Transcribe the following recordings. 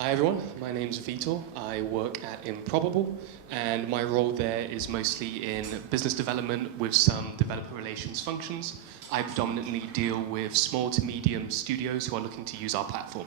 Hi everyone, my name's Vitor. I work at Improbable, and my role there is mostly in business development with some developer relations functions. I predominantly deal with small to medium studios who are looking to use our platform.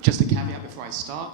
Just a caveat before I start,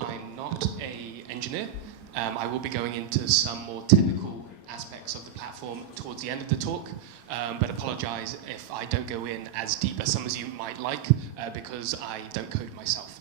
I'm not an engineer. I will be going into some more technical aspects of the platform towards the end of the talk, but apologize if I don't go in as deep as some of you might like, because I don't code myself.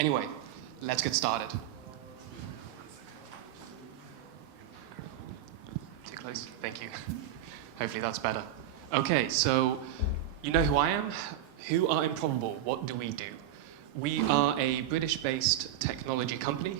Anyway, let's get started. Too close? Thank you. Hopefully that's better. Okay, so you know who I am? Who are Improbable? What do we do? We are a British-based technology company.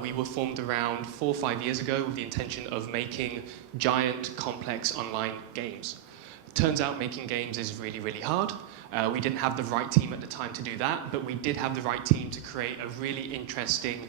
We were formed around 4 or 5 years ago with the intention of making giant, complex online games. Turns out making games is really, really hard. We didn't have the right team at the time to do that, but we did have the right team to create a really interesting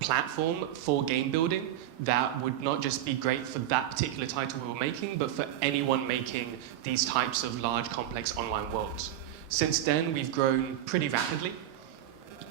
platform for game building that would not just be great for that particular title we were making, but for anyone making these types of large, complex online worlds. Since then, we've grown pretty rapidly.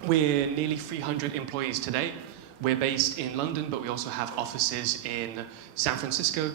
We're nearly 300 employees today. We're based in London, but we also have offices in San Francisco,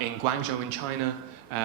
in Guangzhou in China.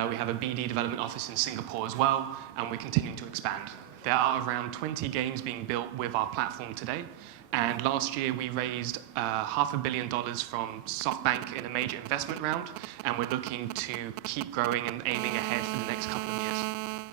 We have a BD development office in Singapore as well, and we're continuing to expand. There are around 20 games being built with our platform today, and last year we raised $500 million from SoftBank in a major investment round, and we're looking to keep growing and aiming ahead for the next couple of years.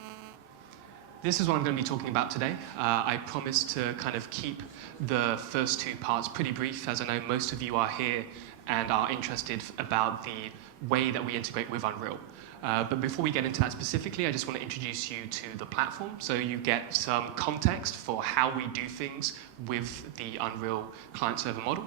This is what I'm going to be talking about today. I promise to kind of keep the first two parts pretty brief, as I know most of you are here and are interested about the way that we integrate with Unreal. But before we get into that specifically, I just want to introduce you to the platform so you get some context for how we do things with the Unreal client-server model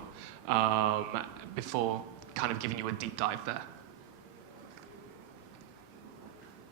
before kind of giving you a deep dive there.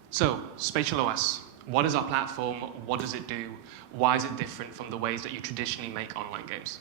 So, SpatialOS. What is our platform? What does it do? Why is it different from the ways that you traditionally make online games?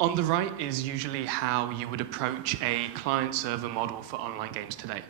On the right is usually how you would approach a client-server model for online games today.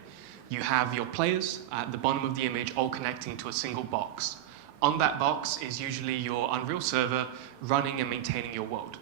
You have your players at the bottom of the image all connecting to a single box. On that box is usually your Unreal server running and maintaining your world.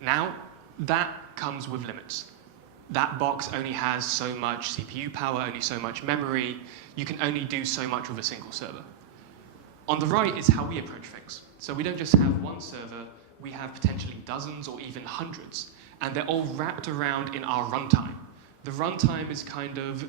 Now, that comes with limits. That box only has so much CPU power, only so much memory. You can only do so much with a single server. On the right is how we approach things. So we don't just have one server, we have potentially dozens or even hundreds, and they're all wrapped around in our runtime. The runtime is kind of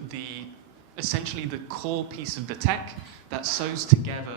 essentially the core piece of the tech that sews together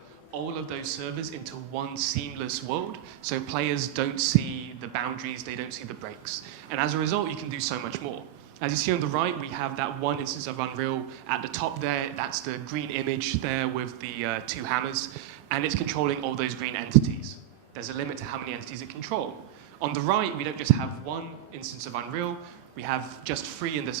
all of those servers into one seamless world, so players don't see the boundaries, they don't see the breaks. And as a result, you can do so much more. As you see on the right, we have that one instance of Unreal at the top there. That's the green image there with the 2 hammers, and it's controlling all those green entities. There's a limit to how many entities it controls. On the right, we don't just have one instance of Unreal, we have just 3 in this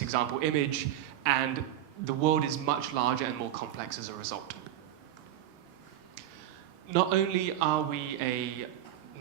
example image, and the world is much larger and more complex as a result. Not only are we a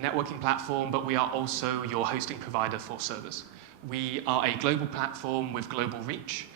networking platform, but we are also your hosting provider for servers. We are a global platform with global reach.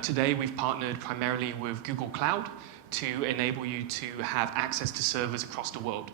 Today, we've partnered primarily with Google Cloud to enable you to have access to servers across the world.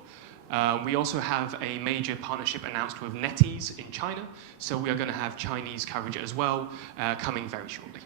We also have a major partnership announced with NetEase in China, so we are going to have Chinese coverage as well, coming very shortly.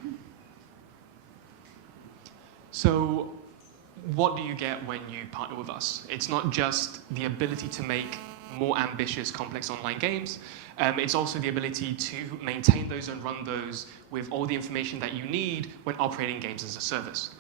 So, what do you get when you partner with us? It's not just the ability to make more ambitious, complex online games. It's also the ability to maintain those and run those with all the information that you need when operating games as a service.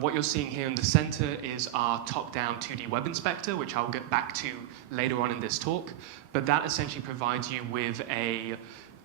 What you're seeing here in the center is our top-down 2D web inspector, which I'll get back to later on in this talk. But that essentially provides you with a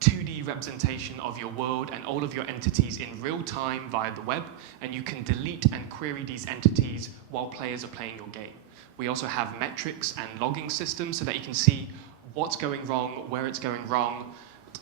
2D representation of your world and all of your entities in real time via the web, and you can delete and query these entities while players are playing your game. We also have metrics and logging systems so that you can see what's going wrong, where it's going wrong.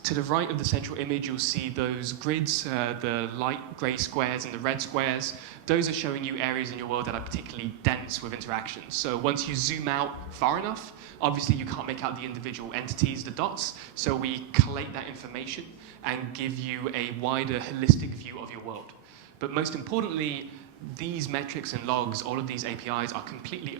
To the right of the central image, you'll see those grids, the light gray squares and the red squares. Those are showing you areas in your world that are particularly dense with interactions. So once you zoom out far enough, obviously you can't make out the individual entities, the dots, so we collate that information and give you a wider, holistic view of your world. But most importantly, these metrics and logs, all of these APIs are completely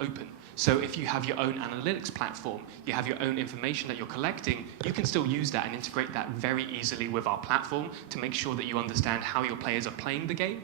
open. So if you have your own analytics platform, you have your own information that you're collecting, you can still use that and integrate that very easily with our platform to make sure that you understand how your players are playing the game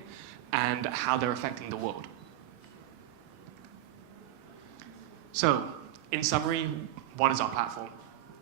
and how they're affecting the world. So, in summary, what is our platform?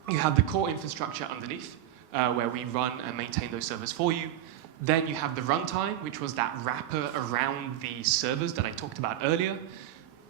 You have the core infrastructure underneath, where we run and maintain those servers for you. Then you have the runtime, which was that wrapper around the servers that I talked about earlier.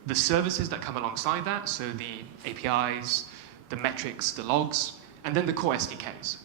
The services that come alongside that, so the APIs, the metrics, the logs, and then the core SDKs.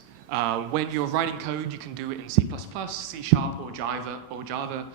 When you're writing code, you can do it in C++, C# or Java.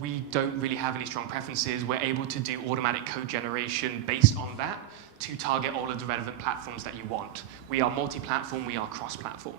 We don't really have any strong preferences. We're able to do automatic code generation based on that to target all of the relevant platforms that you want. We are multi-platform, we are cross-platform.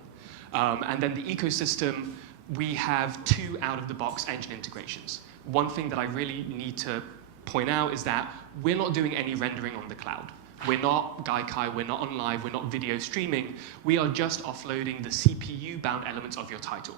And then the ecosystem, we have 2 out-of-the-box engine integrations. One thing that I really need to point out is that we're not doing any rendering on the cloud. We're not Gaikai, we're not on live, we're not video streaming. We are just offloading the CPU-bound elements of your title.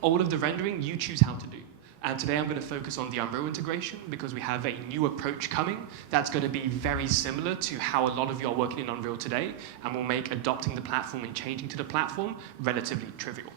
All of the rendering, you choose how to do. And today I'm going to focus on the Unreal integration because we have a new approach coming that's going to be very similar to how a lot of you are working in Unreal today and will make adopting the platform and changing to the platform relatively trivial.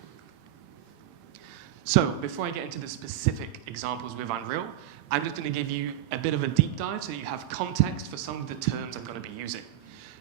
So before I get into the specific examples with Unreal, I'm just going to give you a bit of a deep dive so you have context for some of the terms I'm going to be using.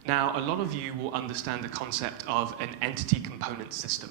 Now, a lot of you will understand the concept of an entity component system.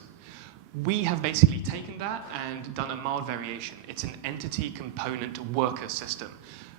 We have basically taken that and done a mild variation. It's an entity component worker system.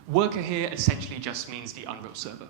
Worker here essentially just means the Unreal server.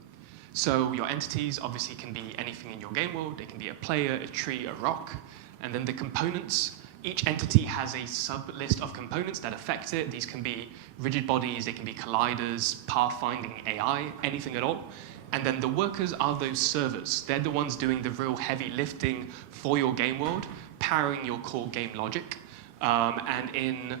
So your entities obviously can be anything in your game world. They can be a player, a tree, a rock. And then the components, each entity has a sub-list of components that affect it. These can be rigid bodies, they can be colliders, pathfinding AI, anything at all. And then the workers are those servers. They're the ones doing the real heavy lifting for your game world, powering your core game logic. And in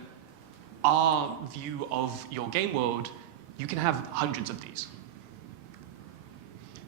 our view of your game world, you can have hundreds of these.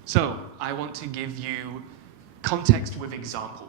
So I want to give you context with example.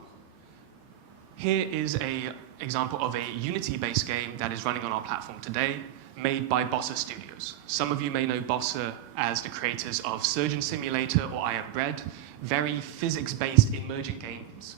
Here is an example of a Unity-based game that is running on our platform today, made by Bossa Studios. Some of you may know Bossa as the creators of Surgeon Simulator or I Am Bread, very physics-based emergent games.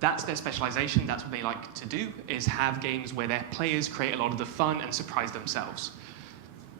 That's their specialization, that's what they like to do, is have games where their players create a lot of the fun and surprise themselves.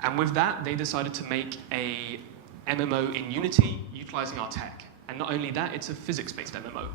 And with that, they decided to make a MMO in Unity utilizing our tech. And not only that, it's a physics-based MMO.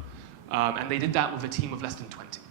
And they did that with a team of less than 20.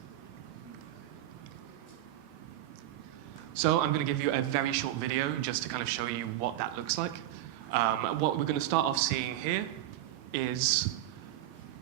So I'm going to give you a very short video just to kind of show you what that looks like. What we're going to start off seeing here is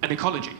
an ecology.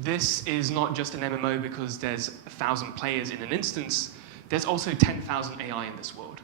This is not just an MMO because there's 1,000 players in an instance. There's also 10,000 AI in this world.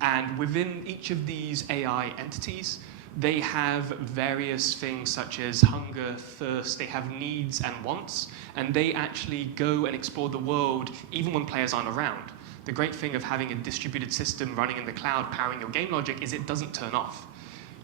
And within each of these AI entities, they have various things such as hunger, thirst, they have needs and wants, and they actually go and explore the world even when players aren't around. The great thing of having a distributed system running in the cloud powering your game logic is it doesn't turn off.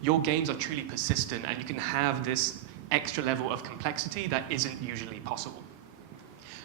Your games are truly persistent, and you can have this extra level of complexity that isn't usually possible.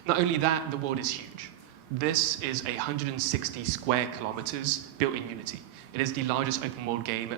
Not only that, the world is huge. This is 160 square kilometers built in Unity. It is the largest open world game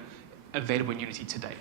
available in Unity today.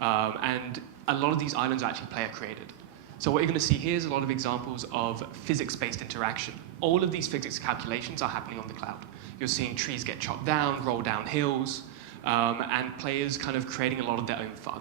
And a lot of these islands are actually player created. So what you're going to see here is a lot of examples of physics-based interaction. All of these physics calculations are happening on the cloud. You're seeing trees get chopped down, roll down hills, and players kind of creating a lot of their own fun.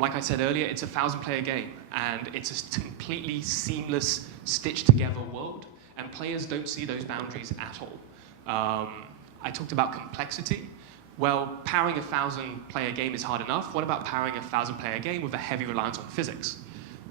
Like I said earlier, it's a 1,000-player game, and it's a completely seamless, stitched-together world, and players don't see those boundaries at all. I talked about complexity. Well, powering a 1,000-player game is hard enough. What about powering a 1,000-player game with a heavy reliance on physics?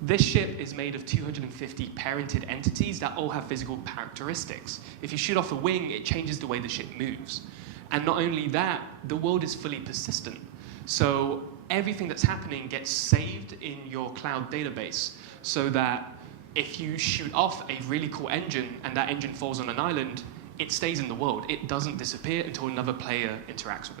This ship is made of 250 parented entities that all have physical characteristics. If you shoot off a wing, it changes the way the ship moves. And not only that, the world is fully persistent. So everything that's happening gets saved in your cloud database so that if you shoot off a really cool engine and that engine falls on an island, it stays in the world. It doesn't disappear until another player interacts with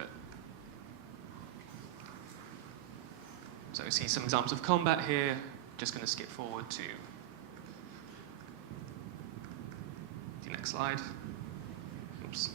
it. So see some examples of combat here. Just going to skip forward to the next slide. Oops.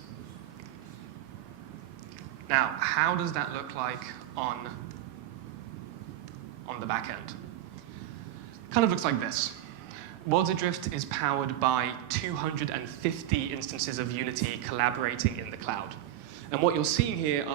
Now, how does that look like on the back end? Kind of looks like this. Worlds Adrift is powered by 250 instances of Unity collaborating in the cloud. And what you're seeing here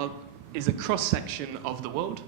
is a cross-section of the world.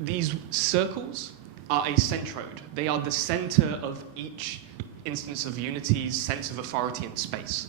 These circles are a centroid. They are the center of each instance of Unity's sense of authority in space.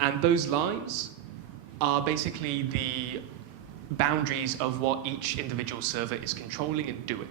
And those lines are basically the boundaries of what each individual server is controlling and doing.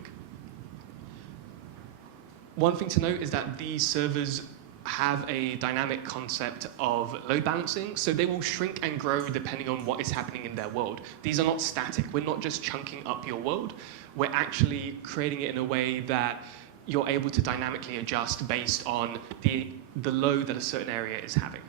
One thing to note is that these servers have a dynamic concept of load balancing, so they will shrink and grow depending on what is happening in their world. These are not static. We're not just chunking up your world. We're actually creating it in a way that you're able to dynamically adjust based on the load that a certain area is having.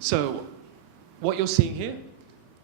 So what you're seeing here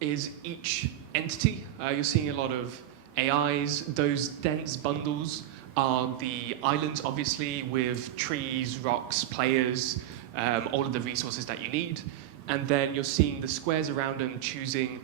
is each entity. You're seeing a lot of AIs. Those dense bundles are the islands, obviously, with trees, rocks, players, all of the resources that you need. And then you're seeing the squares around them choosing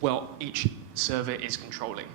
what each server is controlling.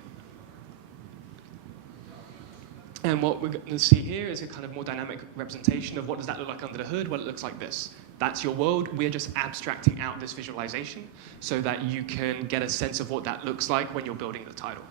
And what we're going to see here is a kind of more dynamic representation of what does that look like under the hood. Well, it looks like this. That's your world. We're just abstracting out this visualization so that you can get a sense of what that looks like when you're building the title.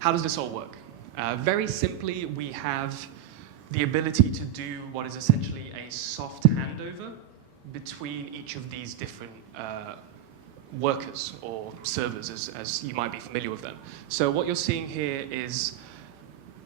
How does this all work? Very simply, we have the ability to do what is essentially a soft handover between each of these different workers or servers, as you might be familiar with them. So what you're seeing here is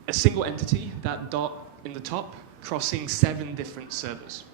a single entity, that dot in the top, crossing 7 different servers.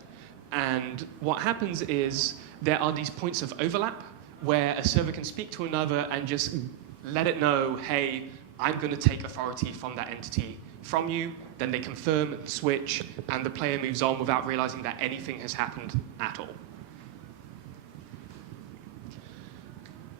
And what happens is there are these points of overlap where a server can speak to another and just let it know, hey, I'm going to take authority from that entity from you. Then they confirm, switch, and the player moves on without realizing that anything has happened at all.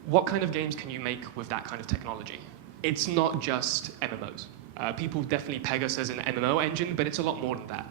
What kind of games can you make with that kind of technology? It's not just MMOs. People definitely peg us as an MMO engine, but it's a lot more than that.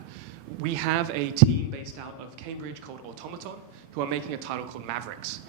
We have a team based out of Cambridge called Automaton, who are making a title called Mavericks.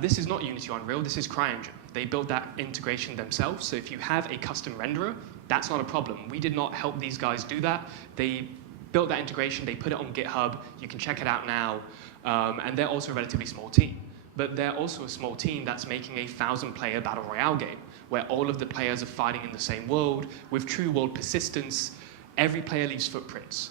This is not Unity or Unreal, this is CryEngine. They built that integration themselves, so if you have a custom renderer, that's not a problem. We did not help these guys do that. They built that integration, they put it on GitHub, you can check it out now, and they're also a relatively small team. But they're also a small team that's making a 1,000-player battle royale game, where all of the players are fighting in the same world, with true world persistence. Every player leaves footprints.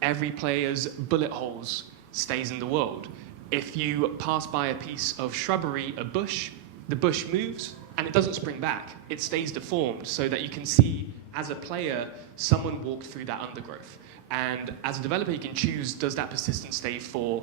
Every player's bullet holes stays in the world. If you pass by a piece of shrubbery, a bush, the bush moves, and it doesn't spring back. It stays deformed so that you can see, as a player, someone walked through that undergrowth. And as a developer, you can choose, does that persistence stay for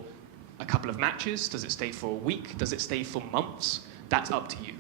a couple of matches? Does it stay for a week? Does it stay for months? That's up to you.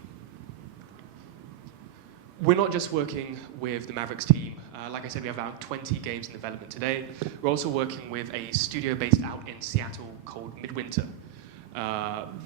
We're not just working with the Mavericks team. Like I said, we have around 20 games in development today. We're also working with a studio based out in Seattle called Midwinter.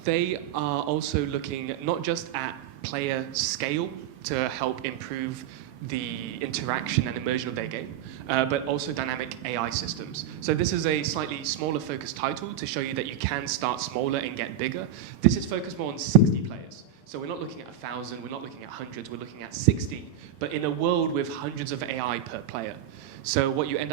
They are also looking not just at player scale to help improve the interaction and immersion of their game, but also dynamic AI systems. So this is a slightly smaller focused title to show you that you can start smaller and get bigger. This is focused more on 60 players. So we're not looking at 1,000, we're not looking at hundreds, we're looking at 60, but in a world with hundreds of AI per player. So what you end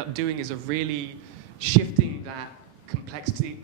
up doing is really shifting that complexity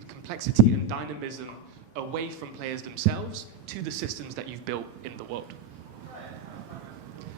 and dynamism away from players themselves to the systems that you've built in the world.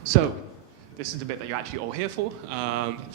So this is the bit that you're actually all here for.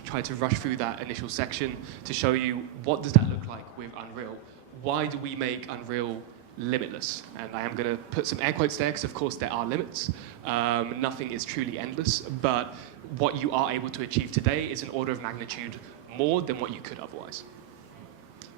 Try to rush through that initial section to show you what does that look like with Unreal. Why do we make Unreal limitless? And I am going to put some air quotes there because, of course, there are limits. Nothing is truly endless, but what you are able to achieve today is an order of magnitude more than what you could otherwise.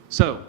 So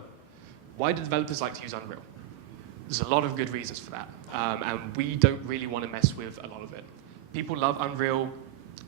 why do developers like to use Unreal? There's a lot of good reasons for that, and we don't really want to mess with a lot of it. People love Unreal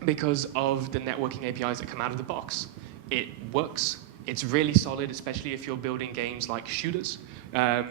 because of the networking APIs that come out of the box. It works. It's really solid, especially if you're building games like shooters. A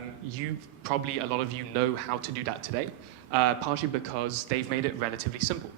lot of you know how to do that today, partially because they've made it relatively simple.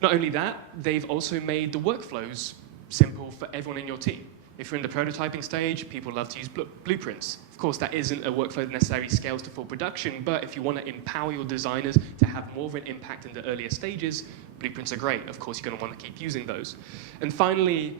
Not only that, they've also made the workflows simple for everyone in your team. If you're in the prototyping stage, people love to use blueprints. Of course, that isn't a workflow that necessarily scales to full production, but if you want to empower your designers to have more of an impact in the earlier stages, blueprints are great. Of course, you're going to want to keep using those. And finally,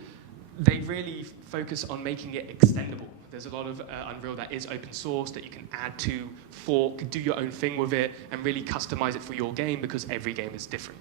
they really focus on making it extendable. There's a lot of Unreal that is open source that you can add to, fork, do your own thing with it, and really customize it for your game because every game is different.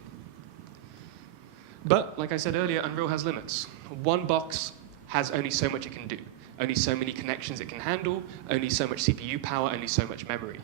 But, like I said earlier, Unreal has limits. One box has only so much it can do, only so many connections it can handle, only so much CPU power, only so much memory.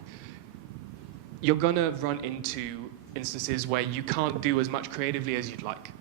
You're gonna run into instances where you can't do as much creatively as you'd like.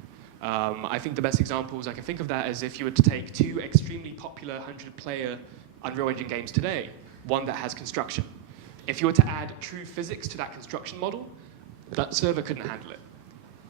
I think the best examples I can think of that is if you were to take two extremely popular 100-player Unreal Engine games today, one that has construction. If you were to add true physics to that construction model, that server couldn't handle it.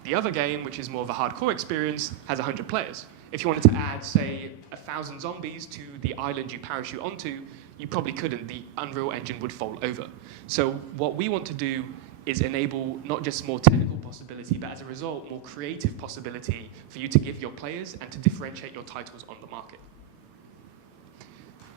The other game, which is more of a hardcore experience, has 100 players. If you wanted to add, say, 1,000 zombies to the island you parachute onto, you probably couldn't. The Unreal Engine would fall over. So what we want to do is enable not just more technical possibility, but as a result, more creative possibility for you to give your players and to differentiate your titles on the market.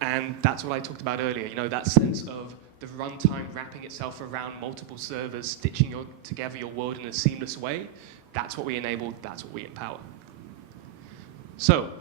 And that's what I talked about earlier, you know, that sense of the runtime wrapping itself around multiple servers, stitching together your world in a seamless way. That's what we enable, that's what we empower. So,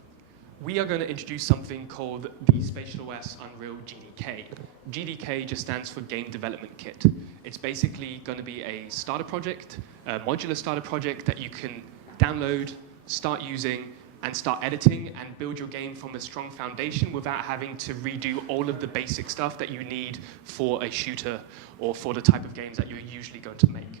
we are going to introduce something called the SpatialOS Unreal GDK. GDK just stands for Game Development Kit. It's basically going to be a starter project, a modular starter project that you can download, start using, and start editing and build your game from a strong foundation without having to redo all of the basic stuff that you need for a shooter or for the type of games that you're usually going to make.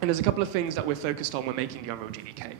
And there's a couple of things that we're focused on when making the Unreal GDK.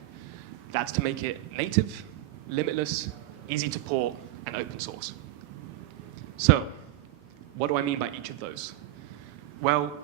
That's to make it native, limitless, easy to port, and open source. So, what do I mean by each of those? Well,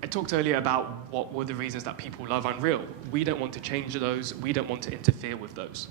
I talked earlier about what were the reasons that people love Unreal. We don't want to change those. We don't want to interfere with those.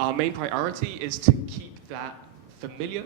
Our main priority is to keep that familiar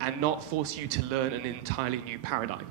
and not force you to learn an entirely new paradigm.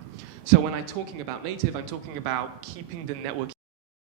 So when I'm talking about native, I'm talking about keeping the network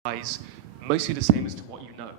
size mostly the same as to what you know.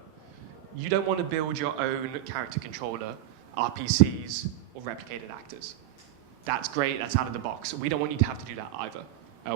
You don't want to build your own character controller, RPCs, or replicated actors. That's great, that's out of the box. We don't want you to have to do that either.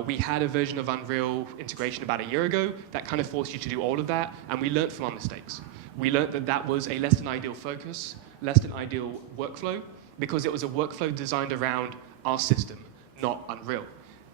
We had a version of Unreal integration about a year ago that kind of forced you to do all of that, and we learned from our mistakes. We learned that that was a less than ideal focus, less than ideal workflow, because it was a workflow designed around our system, not Unreal.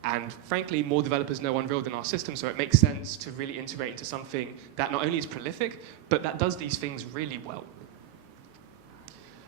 And frankly, more developers know Unreal than our system, so it makes sense to really integrate into something that not only is prolific, but that does these things really well.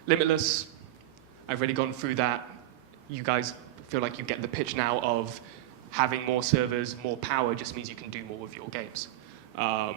Limitless, I've already gone through that. You guys feel like you get the pitch now of having more servers, more power just means you can do more with your games. And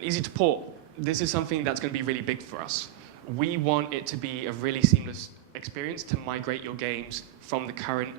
easy to port. This is something that's going to be really big for us. We want it to be a really seamless experience to migrate your games from the current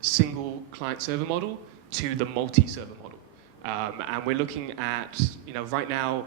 single client server model to the multi-server model. And we're looking at, right now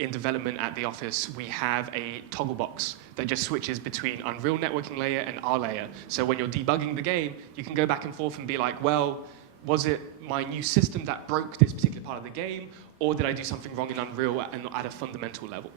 in development at the office, we have a toggle box that just switches between Unreal networking layer and our layer. So when you're debugging the game, you can go back and forth and be like, well, was it my new system that broke this particular part of the game, or did I do something wrong in Unreal and at a fundamental level?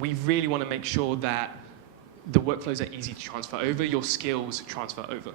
We really want to make sure that the workflows are easy to transfer over, your skills transfer over.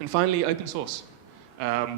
And finally, open source.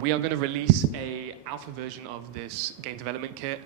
We are going to release an alpha version of this game development kit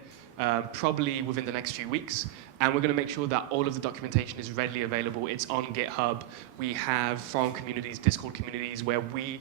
probably within the next few weeks. And we're going to make sure that all of the documentation is readily available. It's on GitHub. We have forum communities, Discord communities, where we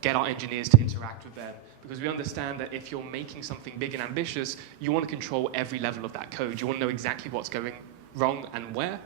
get our engineers to interact with them. Because we understand that if you're making something big and ambitious, you want to control every level of that code. You want to know exactly what's going wrong and where.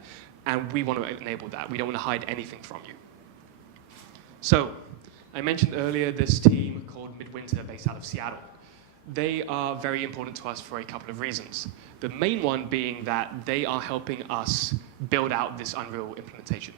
And we want to enable that. We don't want to hide anything from you. So, I mentioned earlier this team called Midwinter based out of Seattle. They are very important to us for a couple of reasons. The main one being that they are helping us build out this Unreal implementation.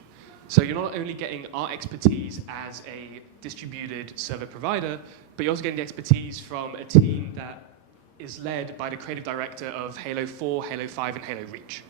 So you're not only getting our expertise as a distributed server provider, but you're also getting the expertise from a team that is led by the creative director of Halo 4, Halo 5, and Halo Reach.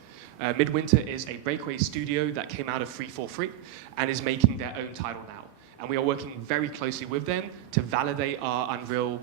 Midwinter is a breakaway studio that came out of 343 and is making their own title now. And we are working very closely with them to validate our Unreal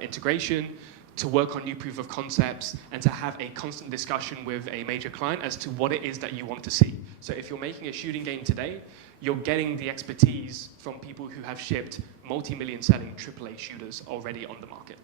integration, to work on new proof of concepts, and to have a constant discussion with a major client as to what it is that you want to see. So if you're making a shooting game today, you're getting the expertise from people who have shipped multi-million selling AAA shooters already on the market.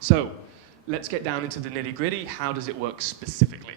So let's get down into the nitty-gritty. How does it work specifically?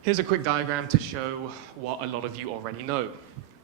Here's a quick diagram to show what a lot of you already know.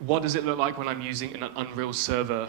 What does it look like when I'm using an Unreal server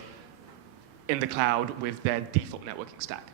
in the cloud with their default networking stack?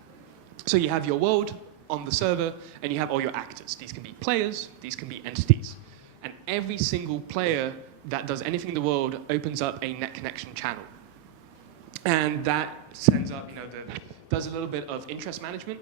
So you have your world on the server, and you have all your actors. These can be players, these can be entities. And every single player that does anything in the world opens up a net connection channel. And that sends up, does a little bit of interest management,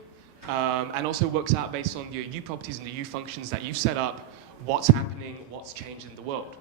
and also works out based on your U properties and the U functions that you've set up, what's happening, what's changed in the world.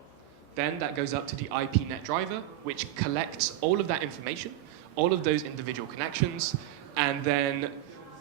Then that goes up to the IPNet driver, which collects all of that information, all of those individual connections, and then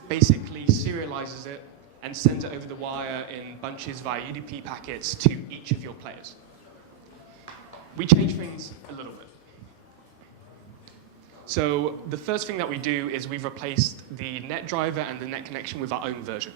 basically serializes it and sends it over the wire in bunches via UDP packets to each of your players. We change things a little bit. So the first thing that we do is we've replaced the net driver and the net connection with our own version.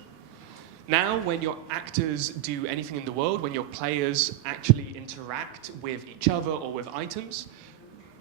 Now, when your actors do anything in the world, when your players actually interact with each other or with items,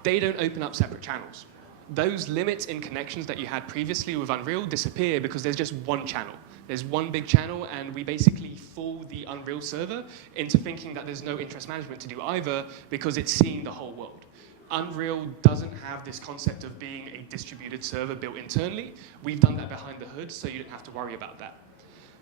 they don't open up separate channels. Those limits in connections that you had previously with Unreal disappear because there's just one channel. There's one big channel, and we basically fool the Unreal server into thinking that there's no interest management to do either because it's seeing the whole world. Unreal doesn't have this concept of being a distributed server built internally. We've done that behind the hood, so you don't have to worry about that.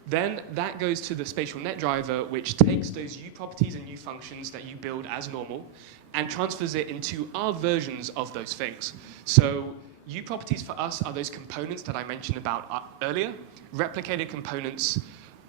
Then that goes to the spatial net driver, which takes those U properties and U functions that you build as normal and transfers it into our versions of those things. So U properties for us are those components that I mentioned about earlier. Replicated components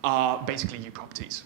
are basically U properties.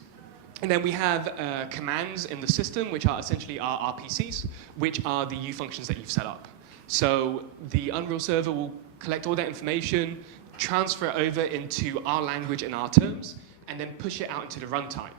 And then we have commands in the system, which are essentially our RPCs, which are the U functions that you've set up. So the Unreal server will collect all that information, transfer it over into our language and our terms, and then push it out into the runtime.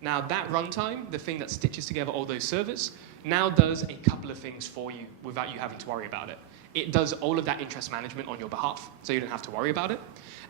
Now that runtime, the thing that stitches together all those servers, now does a couple of things for you without you having to worry about it. It does all of that interest management on your behalf, so you don't have to worry about it.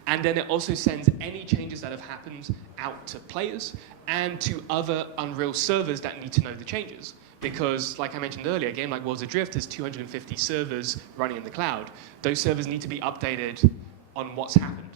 And then it also sends any changes that have happened out to players and to other Unreal servers that need to know the changes. Because, like I mentioned earlier, a game like Worlds Adrift has 250 servers running in the cloud. Those servers need to be updated on what's happened.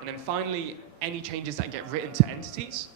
And then finally, any changes that get written to entities,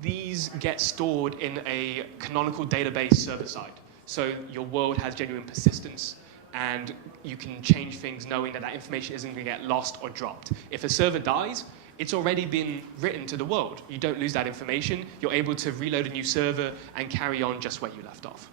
these get stored in a canonical database server-side. So your world has genuine persistence, and you can change things knowing that that information isn't going to get lost or dropped. If a server dies, it's already been written to the world. You don't lose that information. You're able to reload a new server and carry on just where you left off.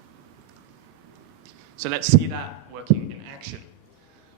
So let's see that working in action.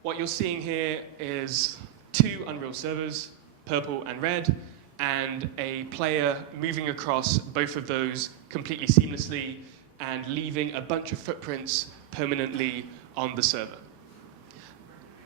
What you're seeing here is two Unreal servers, purple and red, and a player moving across both of those completely seamlessly and leaving a bunch of footprints permanently on the server.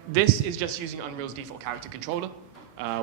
This is just using Unreal's default character controller.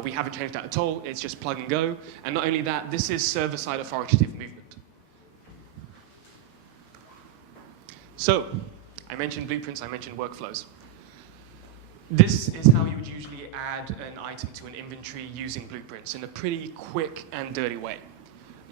We haven't changed that at all. It's just plug and go. And not only that, this is server-side authoritative movement. So I mentioned blueprints, I mentioned workflows. This is how you would usually add an item to an inventory using blueprints in a pretty quick and dirty way.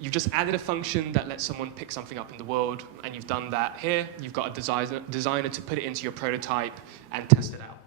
You've just added a function that lets someone pick something up in the world, and you've done that here. You've got a designer to put it into your prototype and test it out.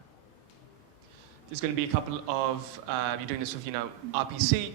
There's going to be a couple of, you're doing this with RPC,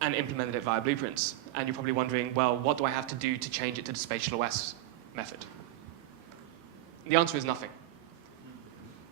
and implemented it via blueprints. And you're probably wondering, well, what do I have to do to change it to the SpatialOS method? The answer is nothing.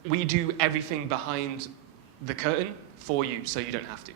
We do everything behind the curtain for you, so you don't have to.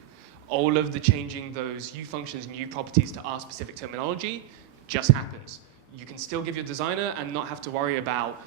All of the changing those U functions and U properties to our specific terminology just happens. You can still give your designer and not have to worry about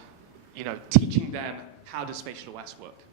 teaching them how does SpatialOS work.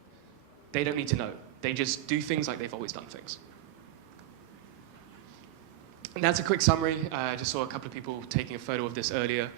They don't need to know. They just do things like they've always done things. And that's a quick summary. I just saw a couple of people taking a photo of this earlier,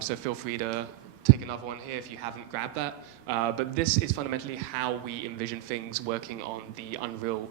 so feel free to take another one here if you haven't grabbed that. But this is fundamentally how we envision things working on the Unreal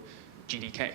GDK.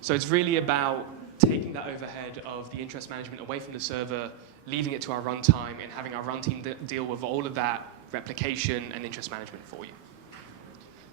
So it's really about taking that overhead of the interest management away from the server, leaving it to our runtime, and having our run team deal with all of that replication and interest management for you.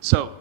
So,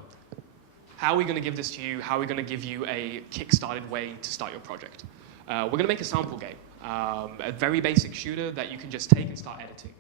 how are we going to give this to you? How are we going to give you a kick-started way to start your project? We're going to make a sample game, a very basic shooter that you can just take and start editing.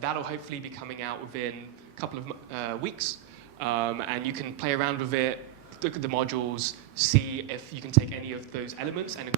That'll hopefully be coming out within a couple of weeks, and you can play around with it, look at the modules, see if you can take any of those elements and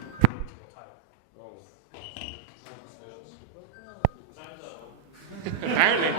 apparently,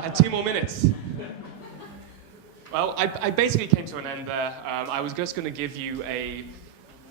had 2 more minutes. Well, I basically came to an end there. I was just going to give you an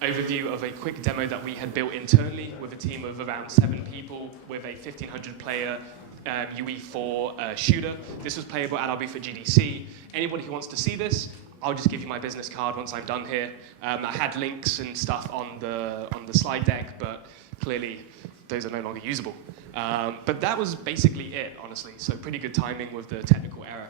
overview of a quick demo that we had built internally with a team of around 7 people with a 1,500 player UE4 shooter. This was playable at our booth at GDC. Anybody who wants to see this, I'll just give you my business card once I'm done here. I had links and stuff on the slide deck, but clearly those are no longer usable. But that was basically it, honestly. So pretty good timing with the technical error.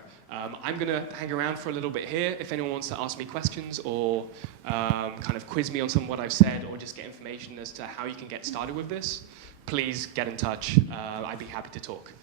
I'm going to hang around for a little bit here. If anyone wants to ask me questions or kind of quiz me on some of what I've said or just get information as to how you can get started with this, please get in touch. I'd be happy to talk.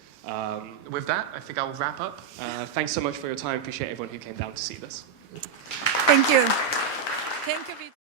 With that, I think I'll wrap up. Thanks so much for your time. Appreciate everyone who came down to see this. Thank you. Thank you, Vitor.